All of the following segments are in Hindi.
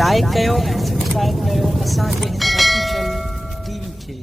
लाइक कयो ऐं सब्सक्राइब कयो असांजे हिन ऑफिशियल टीवी खे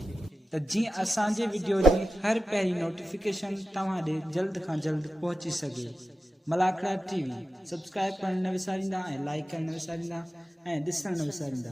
त जीअं असांजे वीडियो जी हर पहिरीं नोटिफिकेशन तव्हां ॾे जल्द खां जल्द पहुची सघे। मलाखड़ा टीवी सब्सक्राइब करण न विसारींदा ऐं लाइक करण न विसारींदा ऐं ॾिसण न विसारींदा।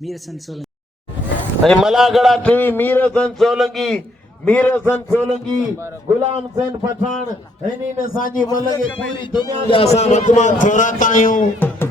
मीर हसन सोलंकी मलाखड़ा टीवी मीर हसन सोलंकी गुलाम हुसैन पठान हिन असांजी मलंग पूरी दुनिया जा असां मजमान छोराता आहियूं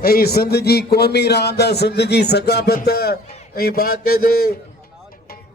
ऐं सिंध जी क़ौमी रांद सिंध जी सकाफ़त ऐं बाक़ाइदे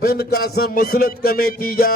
बिन कासम मुसलत कमेटी जा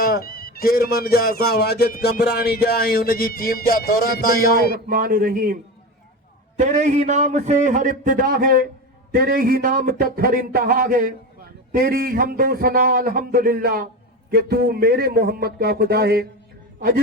चेयरमैन जा असां वाजिद कंबरानी जा ऐं हुन जी टीम जा छोराता आहियूं। रहमान रहीम, तेरे ही नाम से हर इब्तिदा है, तेरे ही नाम तक हर इंतहा है, तेरी हम्दो सना अल्हम्दुलिल्लाह कि तू मेरे मोहम्मद का खुदा है। अज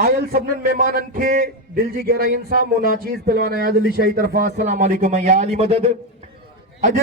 आयल सबनन मेहमानन के दिल जी गहराइन सां मोनाचीज पहलवान आयाज अली शाही तरफा अस्सलाम वालेकुम या अली मदद। अज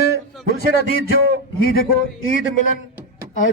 गुलशन अदीद जो ही जेको ईद मिलन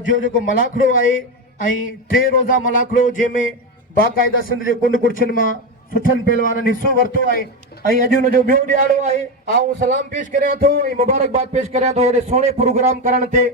जो मलाखड़ो आहे ऐं 3 रोज़ा मलाखड़ो जंहिंमें बाक़ाइदा सिंध जे कुंड कुर्छन मां सुठन पहलवाननि हिस्सो वरितो आहे ऐं अॼु हुनजो ॿियो ॾियारो आहे। आऊं सलाम पेश करियां थो ऐं मुबारकबाद पेश करियां थो हेॾे सुहिणे प्रोग्राम करण ते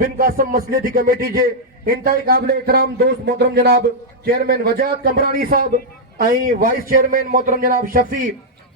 बिन कासम मसलियती कमेटी जे इंतहाई क़ाबिल एहतराम दोस्त मोहतरम जनाब चेयरमैन वजाद कंबरानी साहब ऐं वाइस चेयरमैन मोहतरम जनाब शफी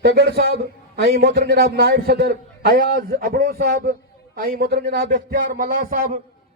तगड़ साहब ऐं मोहतरम जनाब नायब सदर अयाज अबड़ो साहब ऐं मोहतरम जनाब इख्तियार मल्ला साहब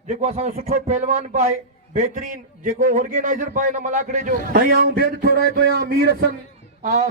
जेको असांजो सुठो पहलवान बि आहे बेहतरीन जेको ऑर्गेनाइज़र बि आहे हिन मलाखड़े जो। ऐं आऊं बेद थो रहे थो या मीर हसन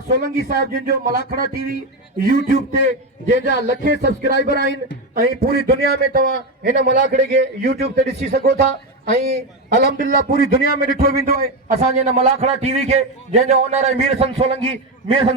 सोलंकी साहब जिन जो मलाखड़ा टीवी यूट्यूब ते जंहिंजा लखे सब्सक्राइबर आहिनि ऐं पूरी दुनिया में तव्हां हिन मलाखड़े खे यूट्यूब ते ॾिसी सघो था ऐं अल्हम्दुलिल्लाह पूरी दुनिया में ॾिठो वेंदो आहे असांजे हिन मलाखड़ा टीवी खे जंहिंजो ओनर आहे मीर हसन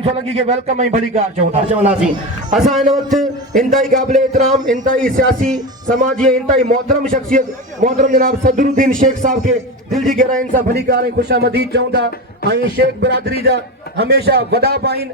सोलंकी खे वेलकम ऐं भली कार चऊं था चवंदासीं। असां हिन वक़्तु इंतहाई क़ाबिल एहतराम इंतहाई सियासी समाजी ऐं इंतहाई मोहतरम शख्सियत मोहतरम जनाब सदरुद्दीन शेख साहब खे दिल जी गहराइन सां भली कार ऐं ख़ुशामदीद चऊं था ऐं शेख बिरादरी जा हमेशा वॾा पाइन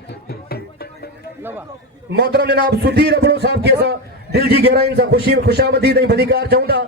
मोहतरम जनाब सुधीर अबड़ो साहब खे असां दिल जी गहराइन सां ख़ुशामदीद ऐं भली कार चऊं था।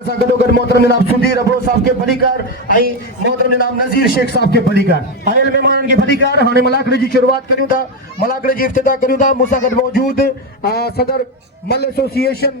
गॾोगॾु मोहतरम जनाब सुधीर अबड़ो साहब खे भली कार ऐं मोहतरम जनाब नज़ीर शेख साहब खे भली कार आयल महिमाननि खे भली कार। हाणे मलाखड़े जी शुरूआत करियूं था, मलाखड़े जी इफ्तिताह करियूं था। मूंसां गॾु मौजूद सदर मल एसोसिएशन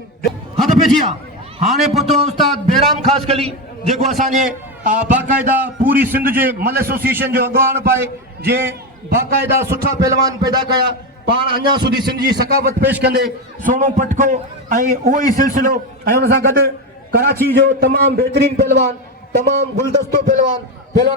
हथ पेची आहे हाणे पहुतो उस्ताद बेराम ख़ासकली जेको असांजे बाक़ाइदा पूरी सिंध जे मल एसोसिएशन जो अॻुवान पाए जंहिं बाक़ाइदा सुठा पहलवान पैदा कया पाण अञा सुधी सिंध जी सकाफ़त पेश कंदे सोनू पटको ऐं उहो ई सिलसिलो ऐं हुन सां गॾु कराची जो तमाम बेहतरीन पहलवान तमाम गुलदस्तो पहलवान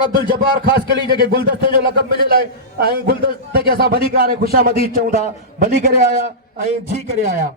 अब्दुल जब्बार ख़ासकली जेके गुलदस्ते जो लक़ब मिलियल आहे ऐं गुलदस्ते खे असां भली कार ऐं ख़ुशामदीद चऊं था भली करे आया ऐं जी करे आया।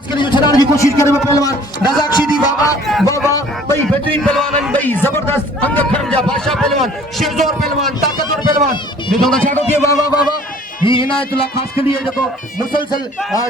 छॾण जी कोशिश करे पहलवान रज़ाक शीदी बाबा ॿई बेहतरीन पहलवान आहिनि ॿई ज़बरदस्त अंग खरम जा बादशाह पहलवान शेरज़ोर पहलवान ताक़तवर पहलवान ॾिसो था छा थो थिए वाह ही इनायतुल्ला ख़ासकली जेको मुसलसल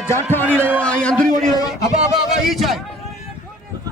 जांठ हणी रहियो आहे ऐं अंदरियूं हणी रहियो आहे अबा ही छा आहे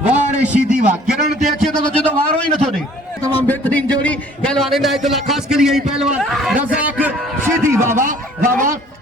वाह रे शीदी वाह किरण ते अचे थो चए थो वारो ई नथो ॾे। तमामु बेहतरीन जोड़ी पहलवान इनायतुल्ला ख़ासकली ऐं पहलवान रज़ाक शीदी वाह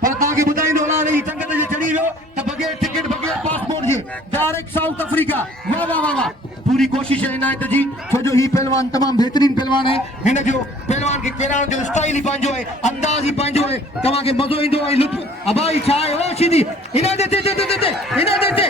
पर तव्हांखे ॿुधाईंदो हलां ही चंगत जे चढ़ी वियो त बग़ैर टिकट बग़ैर पासपोर्ट जे डायरेक्ट साउथ अफ्रीका वाह पूरी कोशिश है इनायत जी छो जो ही पहलवान तमाम बेहतरीन पहलवान है हिन जो पहलवान के किरण जो स्टाइल ही पंहिंजो है अंदाज ही पंहिंजो है तव्हांखे मज़ो ईंदो ऐं लुत्फ़ अबाई छा आहे ओ शीदी इनायत ते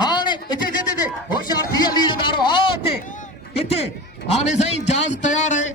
हाणे इते होशियार थी अली जो नारो हा इते हाणे साईं जहाज तयार है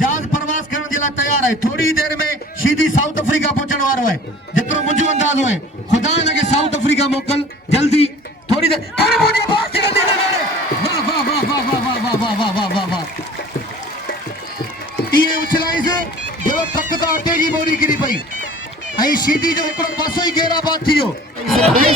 जहाज परवास करण जे लाइ तयार है थोड़ी देर में शीदी साउथ अफ्रीका पहुंचण वारो है जेतिरो मुंहिंजो अंदाज़ो है खुदा हिनखे साउथ अफ्रीका मोकल जल्दी थोड़ी देर ये उछलाइस जो ट्रक का अटे जी बोरी गिरी पई ऐं शीदी जो हिकिड़ो पासो ई गैराबाद थी वियो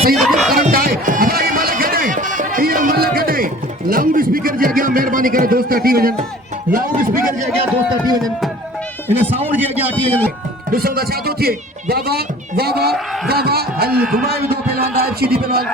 सही करंट आहे अबाई मल गॾे लाउड स्पीकर जे अॻियां महिरबानी करे दोस्त हटी वञनि लाउड स्पीकर जे अॻियां दोस्त हटी वञनि इन साउंड जे अॻियां हटी वञनि ॾिसो था छा थो थिए वाह हल घुमाए विधो पहलवान नायब शीदी पहलवान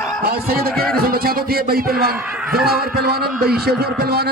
सैयद खे ॾिसो था छा थो थिए ॿई पहलवान ज़ोरावर पहलवान ॿई शेरज़ोर पहलवान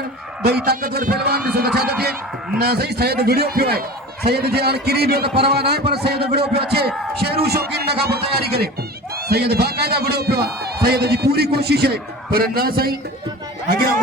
ॿई ताक़तवर पहलवान ॾिसो था छा थो थिए न सही सैयद विड़ियो पियो आहे सैयद जे हाणे किरी वियो त परवाह न आहे पर सैयद विड़ियो पियो अचे शेरू शौक़ीन हिन खां पोइ तयारी करे सैयद बाक़ाइदा विड़ियो पियो आहे सैयद जी पूरी कोशिश आहे पर न साईं अॻियां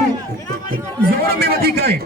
ज़ोर में वधीक आहे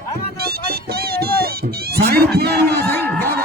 साईं पुराणो आहे साईं वाह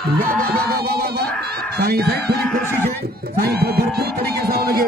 वाह वाह वाह वाह वाह वाह साईं साईं पूरी कोशिश है साईं भरपूर तरीके सां उनखे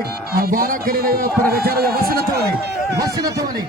वारा करे रहियो पर वीचारे वस नथो वञे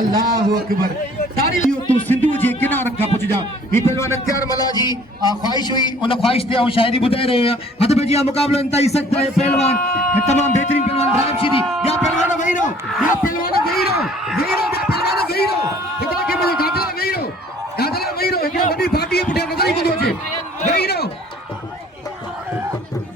अल्लाहु अकबर तारी तू सिंधु जे किनारे खां पुछजा ही पहलवान अख्तियार मला जी ख्वाहिश हुई उन ख्वाहिश ते शायरी ॿुधाए रहे हैं हद में जी मुकाबलो इंतहाई सख्त है पहलवान तमाम बेहतरीन पहलवान राम शिदी या पहलवान वही रहो या पहलवान वही रहो इतना के मुझे गादला वही रहो एकरा वडी पार्टी पुठियां नज़र ई कोन अचे वही रहो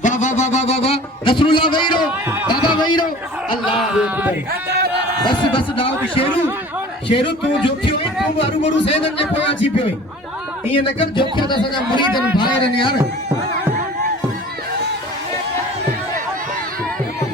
वाह वाह वाह वाह वाह वाह नसरुल्लाह वही रहो बाबा वही रहो अल्लाह अकबर बस दाव शेरू तू जोखियो तू मारू मारू सेदन जे पोया छी पियो ये न कर जोखिया त सजा मुरीदन भाइरन यार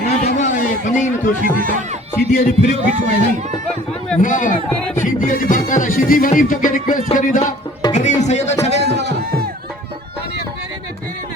ना बाबा बनी न तो सीधी अज फिरियो बिठो है नहीं वाह वाह सीधी अज बाकायदा सीधी गरीब तो के रिक्वेस्ट करी था गरीब सैयद चले वाला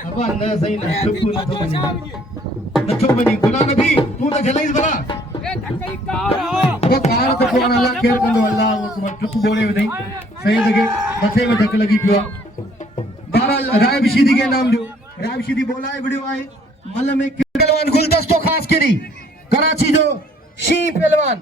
बाबा न सही न चुप नथो बनी गुलाम नबी तू तो जलाइस बरा वो कार तो कोन अल्लाह केयर कंदो अल्लाह वो चुप बोले नहीं सही लगे मथे में धक लगी पियो बहरहाल राय बिशीदी के नाम दियो राय बिशीदी बोलाए वीडियो आए मल में पहलवान गुलदस्तो खास करी कराची जो शी पहलवान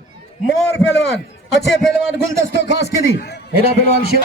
मोर पहलवान अच्छे पहलवान गुलदस्तो खास करी एरा पहलवान शी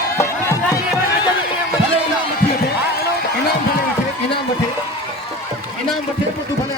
इनाम बठे तू भले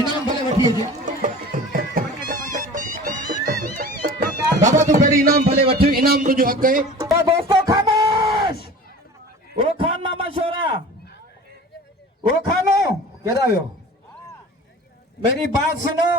इनाम भले वठी जे बाबा तू मेरी इनाम भले वठ इनाम तुझो हक है दोस्तों खामोश वो खान मामा शोरा वो खानो केदा हो मेरी बात सुनो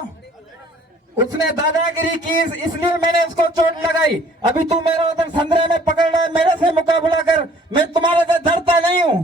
उसने दादागिरी की इसलिए मैंने उसको चोट लगाई अभी तू मेरा उधर संद्रे में पकड़ रहा है मेरे से मुकाबला कर मैं तुम्हारे से डरता नहीं हूँ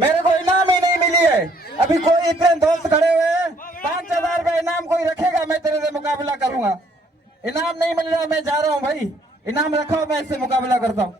मेरे को इनाम ही नहीं मिली है अभी कोई इतने दोस्त खड़े हुए हैं 5,000 का इनाम कोई रखेगा मैं तेरे से मुकाबला करूंगा इनाम नहीं मिल रहा मैं जा रहा हूँ भाई इनाम रखो मैं इससे मुकाबला करता हूँ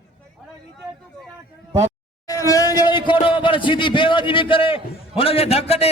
सीधी बेवाजी भी करे उनके धक दे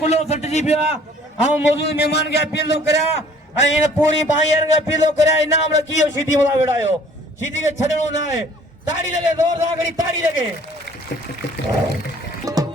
कुलो फटजी पिया मौजूद मेहमान के अपील करिया पूरी भाइयन के अपील करिया इनाम रखियो सीधी मला विड़ायो सीधी के छड़नो ना है ताड़ी लगे जोर सागड़ी ताड़ी लगे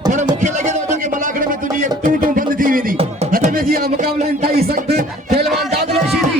पर मुख्य लगे तो के मलाकड़े में तुझी तू बंद थी वेंदी हद में जी मुकाबला इंतहाई सख्त पहलवान दादलो सीधी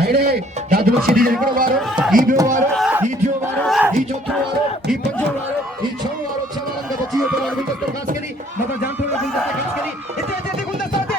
हेड़े दादलो सीधी एकड़ो वारो ही बियो वारो ही जो वारो ही चौथो वारो ही पंजो वारो ही छो वारो छह वारन का बचियो पहलवान गुलदस्तो खास करी मगर जानतो गुलदस्तो खास करी इते गुलदस्तो दे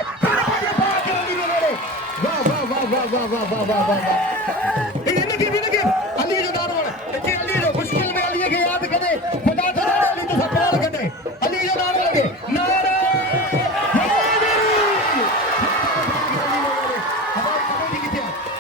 वाह वाह वाह वाह वाह वाह वाह वाह वाह इनके अली जो नारो इते अली जो मुश्किल में अली के याद करे खुदा करे अली तो सब प्यार करे अली जो नारो लगे नारा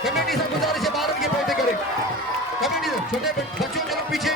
कमेटी से गुजारिश है भारत के पैदे करे कमेटी छोटे बच्चों चलो पीछे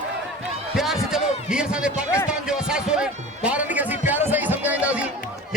प्यार से चलो ये सारे पाकिस्तान जो असास हो भारत के सी प्यार से ही समझाइंदा सी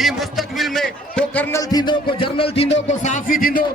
ही मुस्तकबिल में को कर्नल थींदो को जनरल थींदो को साफी थींदो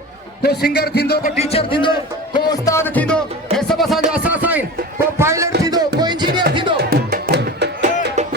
को सिंगर थींदो को टीचर थींदो को उस्ताद थींदो हे सब असांजो असास आहिनि को पायलट थींदो को इंजीनियर थींदो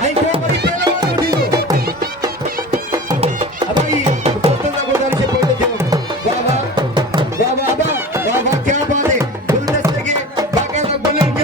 ऐं को वरी पहलवान थींदो अबई दोस्तन सां गुज़ारिश है पोइते थियो वाह वाह वाह वाह वाह वाह क्या बात है गुलदस्ते के बाकायदा बुलंद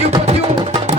जूं पतियूं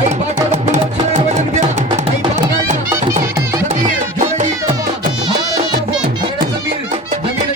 ऐं बाकायदा बुलंद छेड़ वजन पिया ऐं बाकायदा ज़मीर जुड़े जी तरफ़ां हार जो तरफ़ो हेड़े ज़मीर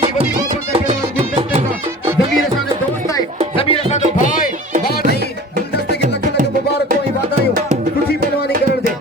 जी वॾी मोहबत आहे पहलवान गुलदस्ते सां ज़मीर असांजो दोस्त आहे ज़मीर असांजो भाउ वाह ऐं गुलदस्ते खे लख लख मुबारकूं ऐं वाधायूं सुठी पहलवानी करण ते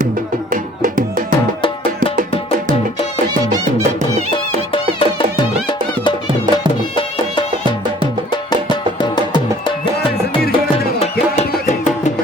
ज़मीर जोड़े देवा क्या बात है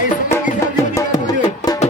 ऐं सुभागी साहब जी वॾी महिरबानी हुई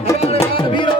हमारे यार वीरो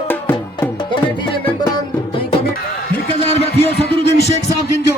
कमेटी जे मेंबरान ऐं कमेटी 1000 में थियो सदरुद्दीन शेख साहब जिन जो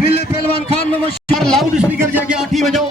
बिल पहलवान खान में मशहूर लाउड स्पीकर जे अॻियां अठी वञो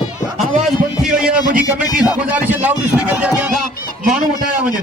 आवाज़ बंद थी वई आहे मुंहिंजी कमेटी सां गुज़ारिश है लाउड स्पीकर जे अॻियां खां माण्हू हटाया वञनि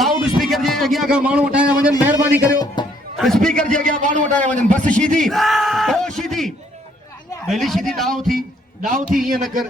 लाउड स्पीकर जे अॻियां खां माण्हू हटाया वञनि महिरबानी करियो स्पीकर जे अॻियां माण्हू हटाया वञनि बस सीधी ओ सीधी पहली सीधी डाउ थी ईअं न कर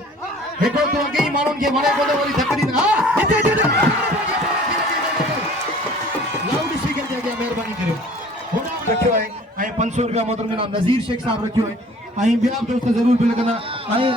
हिकिड़ो तूं अॻे ई माण्हुनि खे वणे कोन वरी धकड़ी हा हिते लाउड स्पीकर जे अॻियां महिरबानी करियो रखियो आहे ऐं 500 रुपया मोहतरम जनाब नज़ीर शेख साहब रखियो आहे ऐं ॿिया दोस्त ज़रूर बिल कंदा ऐं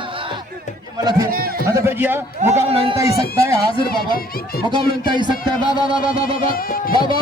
अदा पेजिया मुकाबला इंतहा सकता है हाजिर बाबा मुकाबला इंतहा सकता है बाबा बाबा बाबा बाबा बाबा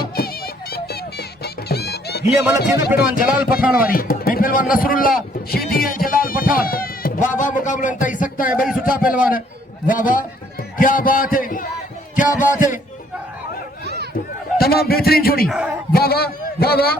ये मतलब थी ना पहलवान जलाल पठान वाली नहीं पहलवान नसरुल्ला शीदी है जलाल पठान बाबा मुकाबला इंतहा सकता है भाई सुठा पहलवान है बाबा क्या बात है क्या बात है तमाम बेहतरीन जोड़ी बाबा बाबा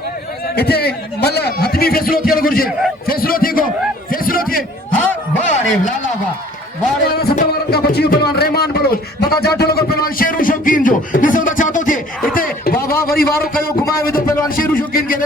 इथे मल हतमी फैसलो थियल गुरजे फैसलो थी को फैसलो थी हां वाह रे लाला वाह वारे सतवारन का बच्ची पहलवान रहमान बलोच बता जाटो लोग पहलवान शेरू शौकीन जो जिसे उदा चाहतो थे इथे बाबा वरी वारो कयो घुमाए विद पहलवान शेरू शौकीन के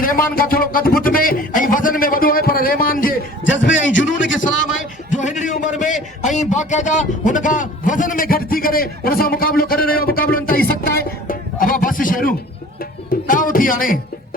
रहमान का थोड़ो कदपुत में आई वजन में वडो है पर रहमान जे जज्बे आई जुनून के सलाम है जो हेडरी उम्र में आई बाकायदा उनका वजन में घटती करे उनसा मुकाबलो करे रहे मुकाबलो अंत ही सकता है अब बस शेरू दाव थी आने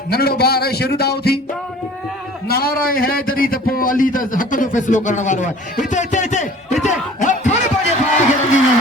ननड़ो बार है शेरू दाव थी नाराय हैदरी त पो अली त हक जो फैसलो करण वालो है इते इते इते इते खड़े पाजे पाए के रंगी में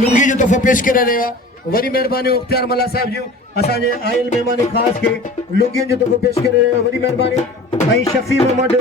लुंगी जो तो पेश करे रहे वरी मेहरबानी मुख्तियार मला साहब जो असाजे आयल मेहमान खास के लुंगी जो तो पेश करे रहे वरी मेहरबानी भाई शफी मोहम्मद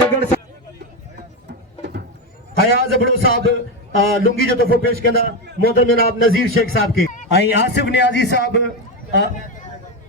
तगड़ हयाज बड़ो साहब लुंगी जो तोहफो पेश कंदा मोहतरम जनाब नजीर शेख साहब के आई आसिफ नियाजी साहब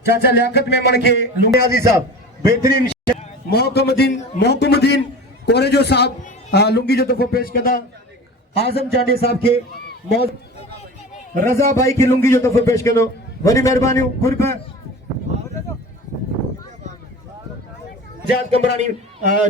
चाचा लियाकत मेमन के लुंगी नियाजी साहब बेहतरीन मोहकमुद्दीन कोरेजो साहब लुंगी जो तोहफो पेश कंदा आजम चांडी साहब के रजा भाई की लुंगी जो तोहफो पेश कंदो वरी मेहरबानी गुरब वजात कमरानी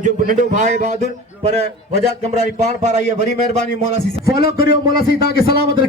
जो नंढो भाई बहादुर पर वजात कमरानी पाण पार आई है वरी मेहरबानी मौला सी फॉलो करियो मौला सी ताके सलामत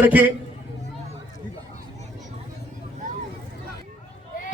रखे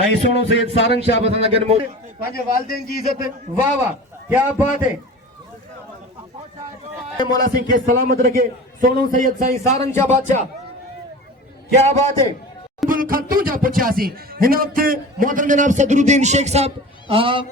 आई सोनो सैयद सारंग शाह बता गन मो पांजे वालिदैन जी इज्जत वाह वाह क्या बात है मौला सिंह के सलामत रखे सोनो सैयद साईं सारंग शाह बादशाह क्या बात है खतू जा पुछासी हिन वक्त मोहतरम जनाब सदरुद्दीन शेख साहब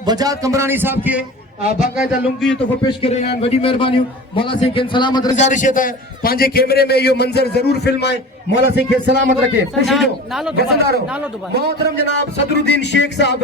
वजात कमरानी साहब के बाकायदा लुंगी तो पेश कर रहे हैं वडी मेहरबानी मौला सिंह के सलामत गुजारिश है पांजे कैमरे में यो मंजर जरूर फिल्म आए मौला सिंह के सलामत रखे खुशी जो मोहतरम जनाब सदरुद्दीन शेख साहब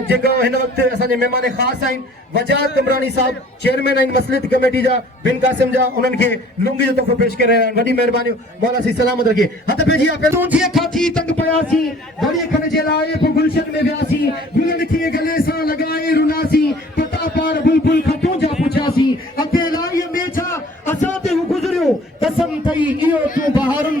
जेका हिन वक्त असाजे मेहमान खास आइन वजात कमरानी साहब चेयरमैन आइन मसलित कमेटी जा बिन कासिम जा उनन के लुंगी जो तोहफो पेश कर रहे हैं वडी मेहरबानी मौला सिंह सलामत रखे हथ पेजी आप तू थी खाती तंग पयासी बड़ी खन जे लाए पो गुलशन में व्यासी गुलन के गले सा लगाए रुनासी पता पार बुलबुल खतू जा पुछासी अकेला ये मेछा असाते हु गुजरियो कसम थई इयो तू बहारन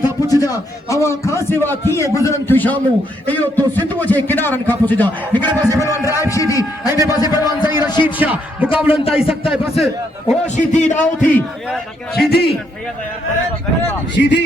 का पुछ जा अवा खासिवा किए गुजरन तू शामू इयो तो सिंधु जे किनारन का पुछ जा निकले पासे पहलवान राइब शीदी ऐने पासे पहलवान सही रशीद शाह मुकाबला अंत ही सकता है बस ओ शीदी दाऊ थी शीदी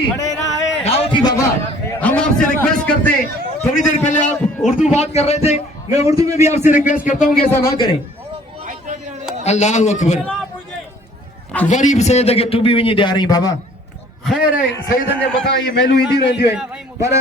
दाऊ थी बाबा हम आपसे रिक्वेस्ट करते थोड़ी देर पहले आप उर्दू बात कर रहे थे मैं उर्दू में भी आपसे रिक्वेस्ट करता हूँ कि ऐसा ना करें अल्लाह अकबर गरीब सैयद के टूबी वही दे रही बाबा खैर है सैयदन ने बता ये मेलू ईदी रहंदी है पर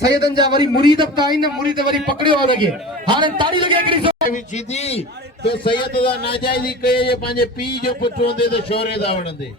सैयदन जा वरी मुरीद अब ताई न मुरीद वरी पकड़ियो आ लगे हाने ताड़ी लगे एकड़ी सो सीधी तो सैयद दा नाजायजी कहे ये पांजे पी जो पुट होंदे तो शोरे दा वणंदे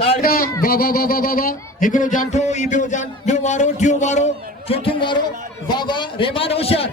ताड़ा बाबा बाबा बाबा एकड़ो जानठो ई बियो जान बियो वारो ठियो वारो चौथो वारो बाबा रहमान होशियार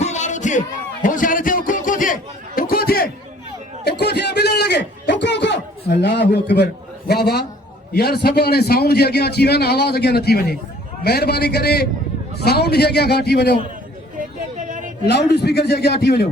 को वारो थे होशियार थे को थे मिलण लगे को अल्लाह अकबर बाबा यार सब ने साउंड जे अगे अची वन आवाज अगे नथी वने मेहरबानी करे साउंड जे अगे गाठी वनो लाउड स्पीकर जे अगे आठी वनो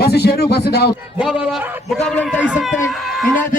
बस शेरू बस दाओ वाह वाह वाह मुकाबला तय सकता है इनायत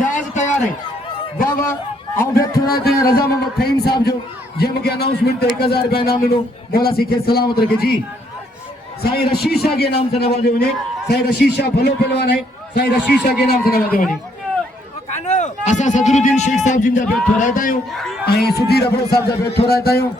जहाज तैयार है वाह वाह आओ बैठो रहते हैं रजा मोहम्मद फहीम साहब जो जे मुके अनाउंसमेंट तो 1000 रुपया इनाम मिलो मौला सी के सलामत रखे जी साईं रशीद शाह के नाम से नवाजे वने साईं रशीद शाह भलो पहलवान है साईं रशीद शाह के नाम से नवाजे वने असा सदरुद्दीन शेख साहब जिन जा बैठो रहता हूं आई सुधीर अबड़ो साहब जा बैठो रहता हूं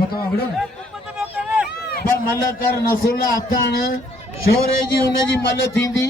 पता बड़ो पर मल कर नसुल्ला अतान शोरे जी उन जी मल थींदी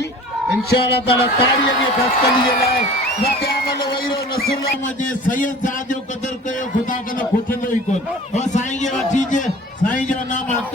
इंशाअल्लाह ताला ताड़ी के फसकली जे लाए ना क्या मल वईरो नसुल्ला मजे सैयद साहब जो कदर कयो खुदा कने खुटलो ही कोन और साईं के वठी जे साईं जो नाम हक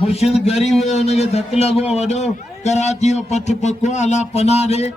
मुर्शिद गरीब उन के धक लगो वडो कराची पठ पको अल्लाह पनाह दे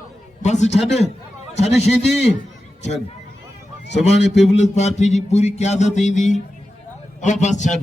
बस छड़ शीदी छड़ सुभाणे पीपल्स पार्टी जी पूरी क़यादत ईंदी अब बस छड़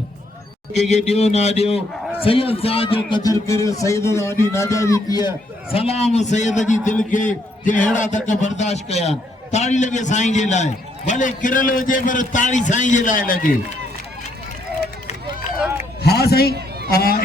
के दियो ना दियो सैयद शाह जो कदर करियो सैयद वाडी नाजादी किया सलाम सैयद जी दिल के जे हेड़ा तक बर्दाश्त कया ताड़ी लगे साईं जे लाए भले किरल हुजे पर ताड़ी साईं जे लाए लगे हाँ साईं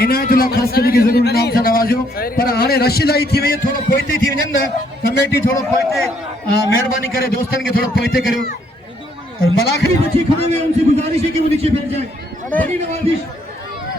इनायतुल्लाह ख़ास करे के जरूर नाम से नवाजो पर हाणे रशीदाई थी वई थोड़ो पोइते थी वञन न कमेटी थोड़ो पोइते मेहरबानी करे दोस्तन के थोड़ो पोइते करियो और मलाखरी बच्ची खड़े हुए उनसे गुजारिश है कि वो नीचे बैठ जाए बड़ी नवाजिश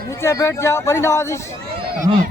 नीचे बैठ जाओ बड़ी नवाजिश हाँ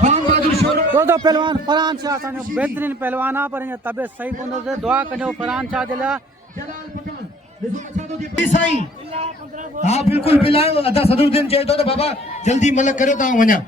खान बहादुर शोर दो पहलवान फरहान शाह असांजो बेहतरीन पहलवान आहे पर इन तबियत सही कोन अथसि दुआ कजो फरहान शाह जे लाइ जलाल पठान ॾिसो अच्छा तो जी साईं हाँ बिल्कुल बिलायो अदा सदरुद्दीन चए तो बाबा जल्दी मलक करियो तव्हां वञा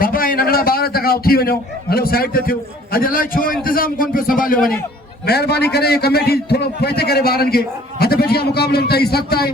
बाबा ये नंढड़ा ॿार तक उथी वञो हलो साइड ते थियो अॼु अलाए छो इंतजाम कोन पियो संभालियो वञे महिरबानी करे ये कमेटी थोड़ो पोइते करे ॿारनि खे हथ पेचिया मुक़ाबले में ताईं सख़्त आहे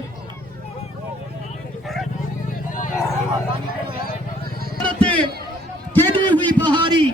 केॾी हुई बहारी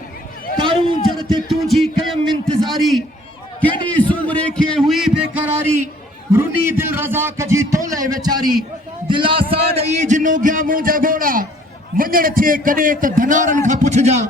तारूं जरते तुंहिंजी कयम इंतज़ारी केॾी सुमरे खे हुई बेकरारी रुनी दिल रज़ा कजी तोले वेचारी दिलासा ॾेई जिनो गया मुंहिंजा घोड़ा वञण थिए कॾहिं त धनारनि खां पुछजां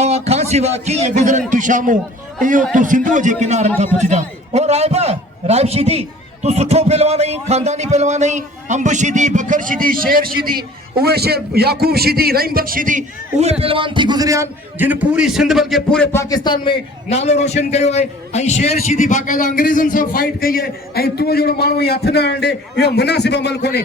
आवा खां सिवा कीअं गुज़रनि तूं शामूं इहो तूं सिंधूअ जे किनारनि खां पुछजां ओ राइब शीदी तू सुठो पहलवान आई खानदानी पहलवान आई अंब शीदी बकर शीदी शेर शीदी उहे शेर याकूब शीदी रहीम बख्श शीदी उहे पहलवान थी गुजरियान जिन पूरी सिंध बल्कि पूरे पाकिस्तान में नालो रोशन कयो है आई शेर शीदी बाकायदा अंग्रेजन से फाइट कई है आई तू जोड़ो मानो ये हथ न आंडे यो मुनासिब अमल कोने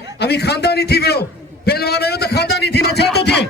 अभी खानदानी थी विड़ो पहलवान आयो तो खानदानी थी बचा तो थे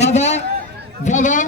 वाह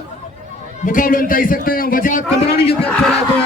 मुकाबले में ताई सकते हैं वजात कमरानी जो बैठ चला तो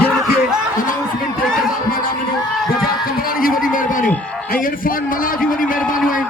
ये मुझे अनाउंसमेंट एक हजार में नाम लो वजात कमरानी जी बड़ी मेहरबानी आई इरफान मला जी बड़ी मेहरबानी है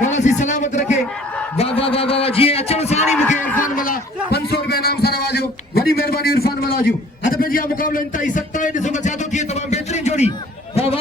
मौला सी सलामत रखे वाह जी अचण साणी मुझे इरफान मला 500 रुपया नाम से नवाजो बड़ी मेहरबानी इरफान मला जी हद पे जी मुकाबले में ताई सकता है ॾिसो बचा तो थी तमाम बेहतरीन जोड़ी वाह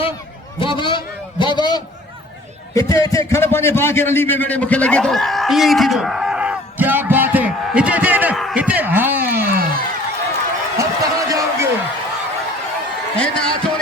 इते खड़ पाने भाग के रली में मेरे मुखे लगे तो ये ही थी तो क्या बात है इते हाँ अब कहाँ जाओगे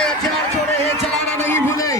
अचार छोड़े ये चलाना नहीं भूले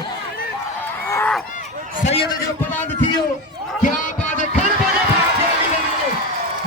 सैयद जो पलाद थियो क्या बात है खड़ पाने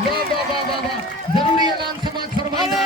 वाह जरूरी ऐलान समाज फरमाइंदा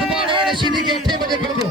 सुभाणे रशीदी के 8 बजे कर दो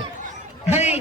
नहीं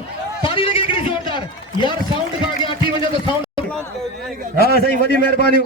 ताली लगी हिकिड़ी जोरदार यार साउंड खा गया अठी वञो तो साउंड हाँ सही वॾी महिरबानी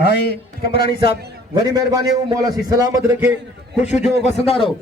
हाई कमरानी साहब वॾी महिरबानी मौला सी सलामत रखे खुश जो वसंदा रहो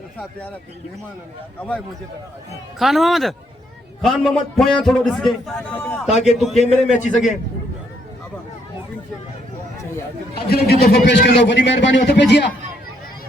खान मोहम्मद पोयां थोड़ो ॾिसजे ताकि तू कैमरे में अची सघे अजरक जो तोहफ़ो पेश कंदो वॾी महिरबानी हथ पे जिया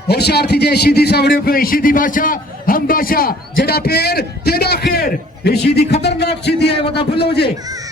होशियार थी जे शीदी सावड़ियो पे शीदी बादशाह हम बादशाह जेड़ा पैर तेरा खैर ये शीदी खतरनाक शीदी है वरना भूल जे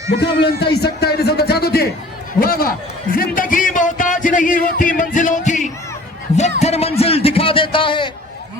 मुकाबला नहीं सकता है सब बचा दो थे वाह जिंदगी मोहताज नहीं होती मंजिलों की वक्त हर मंजिल दिखा देता है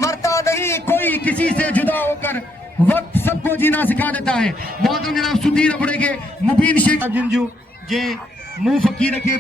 मरता नहीं कोई किसी से जुदा होकर वक्त सबको जीना सिखा देता है मौजूद जनाब सुधीर अपने के मुबीन शेख जिंजू जे मुंह फकीर के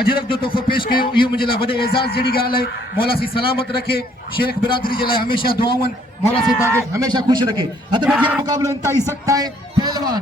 अजरक जो तोहफ़ो पेश कयो ये मुझे वडे एजाज जड़ी गाल है मौला सी सलामत रखे शेख बिरादरी जे लाए हमेशा दुआवन मौला सी ताके हमेशा खुश रखे हद बजिया मुकाबलो इंतहाई सख्त है पहलवान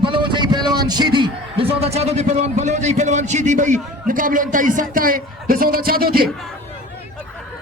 बलोच है पहलवान शीदी ॾिसो था चादो थे पहलवान बलोच है पहलवान शीदी भाई मुकाबलो इंतहाई सख्त है ॾिसो था चादो थे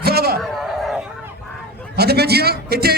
वाह हद बजिया इते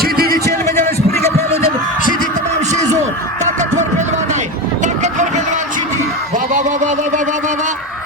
शीदी जी चेल में जरा स्प्रिंग का पहलो जब शीदी तमाम शेजो ताकतवर पहलवान है ताकतवर पहलवान शीदी वाह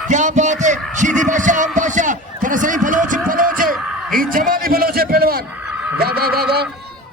क्या बात है शीदी बादशाह हम बादशाह पर सही बलोच है ये जमाली बलोच है पहलवान वाह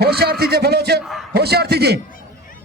होशियार थी जे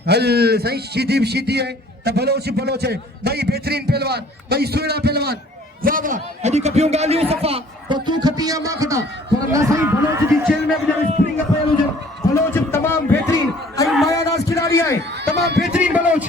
हल सही शीदी है त बलोच है भाई बेहतरीन पहलवान भाई सुहिणा पहलवान वाह अॼु कपियूं ॻाल्हियूं सफ़ा तो तू खटी या मां खटा पर न सही बलोच जी चेल में भी स्प्रिंग पयल हुजनि बलोच तमाम बेहतरीन ऐं मायानाज़ खिलाड़ी आहे तमाम बेहतरीन बलोच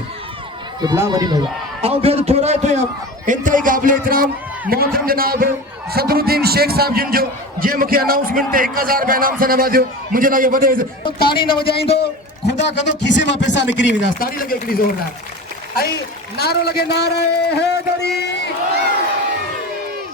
इब्ला वडी मजा आओ घर थोड़ा तो हम इंतहाई काबिल एहतराम मोहतरम जनाब सदरुद्दीन शेख साहब जिन जो जे मुखे अनाउंसमेंट ते 1000 रुपया नाम से नवाजो मुझे लाइ वडे ताड़ी न वजाइंदो खुदा कदो खीसे में पैसा निकरी वेंदा ताड़ी लगे हिकिड़ी जोरदार आई नारो लगे नारे है गरी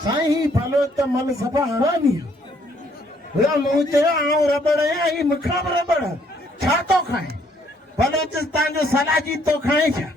साईं फलो त मन सभा हरानी ला मुझे आऊं रबड़ आई मुखा रबड़ छा तो खाए बलोचिस्तान जो सलाजी तो खाए छा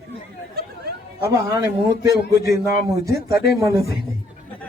अब हाणे मुंह ते कुछ इनाम हुजे तॾहिं मन थी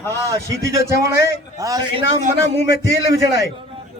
हाँ शीती जो चवण है त इनाम माना मुंह में तेल विझणा है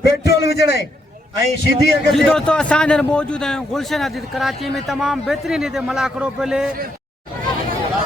पेट्रोल विझणा है ऐं शीती अगर जी दोस्तों असां जन मौजूद आहियूं गुलशन अदीद कराची में तमाम बेहतरीन हिते मलाखड़ो पहले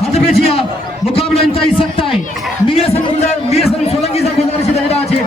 हद पे जिया मुकाबला इंतहाई सख्त है मीर हसन सोलंकी साहब गुजारिश रहना है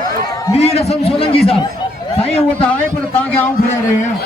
मीर हसन सोलंकी साहब साईं वो तो आए पर ताके आऊं फिर रहे हैं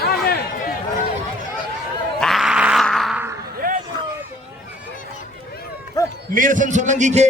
मीर हसन सोलंकी के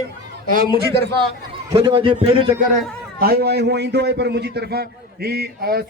मुझी तरफा छो जो अॼु पहिरियों चक्कर आयो आहे हूअं ईंदो आहे पर मुंहिंजी तरफा ही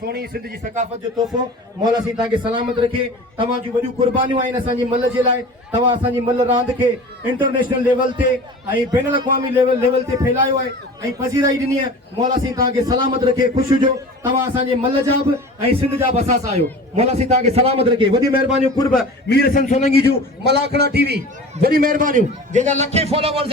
सोनी सिंध जी सकाफ़त जो तोहफ़ो मौला साईं तव्हांखे सलामत रखे तव्हां जूं वॾियूं कुर्बानियूं आहिनि असांजी मल जे लाइ तव्हां असांजी मल रांदि खे इंटरनेशनल लेवल ते ऐं बैन अक़वामी लेवल ते फैलायो आहे ऐं पसीराई ॾिनी आहे मौला साईं तव्हांखे सलामत रखे ख़ुशि हुजो तव्हां असांजे मल जा बि ऐं सिंध जा बि असास आहियो मौला साईं तव्हांखे सलामत रखे वॾी महिरबानियूं कुर्ब मीर हसन सोलंकी जूं मलाखड़ा टीवी वॾी महिरबानियूं जंहिंजा लखे फॉलोवर्स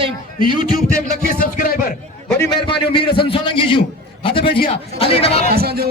आहिनि यूट्यूब ते लखे सब्सक्राइबर वॾी महिरबानियूं मीर हसन सोलंकी जूं हद पे जिया अली नवाब असांजो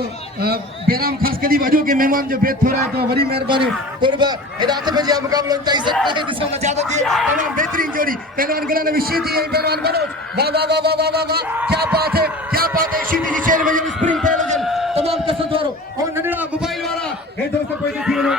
बेराम ख़ासि कॾहिं वॾो के महिमान जो भेद थो रहे तो वॾी महिरबानी कुर्ब हेॾा हद पे जिया मुक़ाबिलो इंतहाई सख़्त है ॾिसण इजाज़त दी तमाम बेहतरीन जोड़ी पहलवान गुलाम नबी शीती ऐं पहलवान मनोज वाह वाह वाह वाह वाह वाह क्या बात है शीती जी शेर में स्प्रिंग पहले जन तमाम कसरत वारो और नंढड़ा मोबाइल वारा हे दोस्तों पोइ थी वञो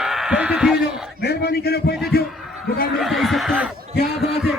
महिरबानी करियो पोइ थियो मुक़ाबिलो इंतहाई सख़्त है क्या बात है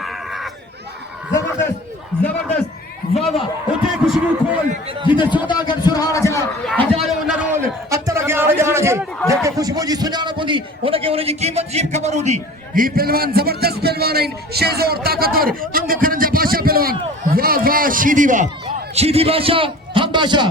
जबरदस्त वाह वाह उते खुशबू खोल जिते सौदागर सुरहार जा हजारो नरोल अतर ग्यार ॼाण जे जेके खुशबू जी सुञाणप हूंदी उनखे उनजी क़ीमत जी ख़बर हूंदी ही पहलवान जबरदस्त पहलवान आहिनि शेज़ोर ताक़तवर अंग खणण जा बादशाह पहलवान वाह वाह शीदी बादशाह हम बादशाह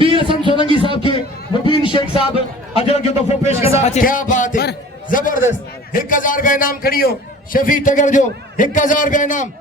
मीर हसन सोलंकी साहब के मुबीन शेख साहब अजर के तोहफ़ो पेश कंदा क्या बात है जबरदस्त 1000 रुपया इनाम खणियो शफी तगर जो 1000 रुपया इनाम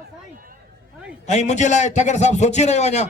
ऐं मुंहिंजे लाइ तगर साहब सोचे रहियो अञा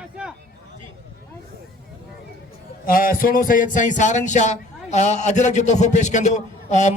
सोनो सैयद साईं सारंग शाह अजरक जो तोहफ़ो पेश कंदो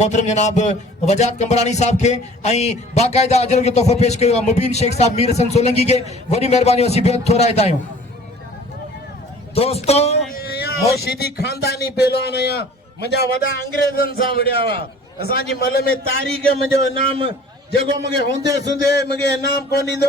मोहतरम जनाब वजात कंबरानी साहब के ऐं बाक़ायदा अजरक जो तोहफ़ो पेश कयो आहे मुबीन शेख साहब मीर हसन सोलंकी के वॾी महिरबानी असीं बेहद थोराईंदा आहियूं दोस्तों मोशीदी खानदानी पहलवान आहियां मुंहिंजा वॾा अंग्रेज़नि सां विढ़िया हुआ असांजी मल में तारीख़ मुंहिंजो इनाम जेको मूंखे हूंदे सुंदे मूंखे इनाम कोन ईंदो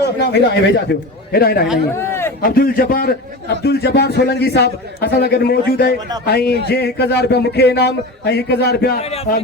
अब्दुल जब्बार सोलंकी साहब असां सां गॾु मौजूदु आहे ऐं जे 1000 रुपया मूंखे इनाम ऐं 1000 रुपया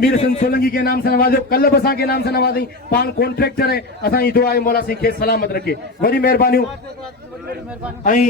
मीर हसन सोलंकी के इनाम सां नवाज़ियो कल्ह बि असांखे इनाम सां नवाज़ई पाण कॉन्ट्रेक्टर आहे असांजी दुआ आहे मौला साईं खे सलामत रखे वॾी महिरबानियूं ऐं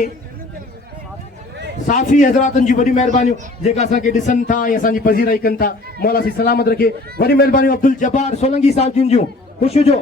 साफ़ी हज़रातनि जी वॾी महिरबानियूं जेका असांखे ॾिसनि था ऐं असांजी पज़ीराई कनि था मौला साईं सलामत रखे वॾी महिरबानियूं अब्दुल जब्बार सोलंकी साहब जिन जूं खुश हुजो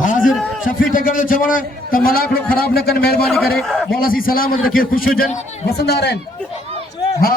हाज़िर शफी टकर जो चवण त मलाखड़ो ख़राब न कनि महिरबानी करे मौला साईं सलामत रखे खुश हुजनि वसंदा रहनि हा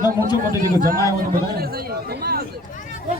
न मुंहिंजो कोटे जेको जमा आहे उहो ॿुधाए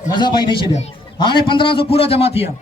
मज़ा पाई ॾेई छॾिया हाणे 1500 पूरा जमा थी विया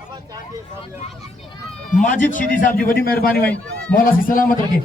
माजिद शीदी साहब जी वॾी महिरबानी आहिनि मौला साईं सलामत रखे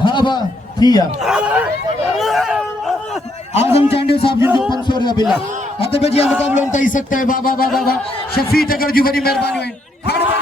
हाँ बा थी या आजम चांडियो साहब जिनको 500 रुपया बिल हद पे जी मुकाबलो इंतहाई सख्त है वाह वाह वाह वाह वाह शफी टकर जी वॾी महिरबानी आहिनि खड़ वञे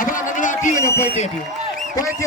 अपना नंढड़ा अची वञो पोइ ते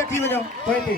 अची वञो पोइ ते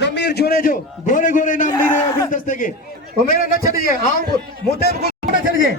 ज़मीर जोड़े जो गोरे गोरे नाम ॾेई रहियो गुलदस्ते के वो मेरा न छॾिजे आऊं मुते न छॾिजे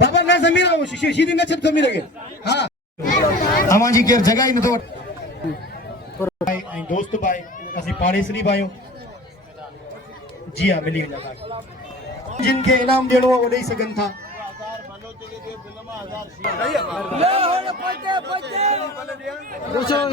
बाबा न ज़मीर आओ शीदी न छॾ ज़मीर के हां अवां जी केर जगह ही न तो भाई ऐं दोस्त भाई असीं पाड़ेसरी भाइयूं जी हाँ मिली वञा जिनके इनाम ॾियणो आहे उहो ॾेई सघनि था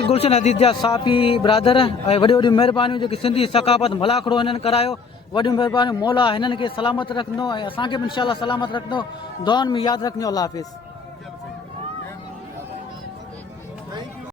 गुलशन अदीद जा साफ़ी ब्रादर ऐं वॾी वॾी महिरबानियूं जेकी सिंधी सकाफ़त मलाखड़ो हिननि करायो वॾियूं महिरबानियूं मौला हिननि खे सलामत रखंदो ऐं असांखे बि इंशाअल्लाह सलामत रखंदो दुआउनि में यादि रखंदो अल्लाह हाफ़िज़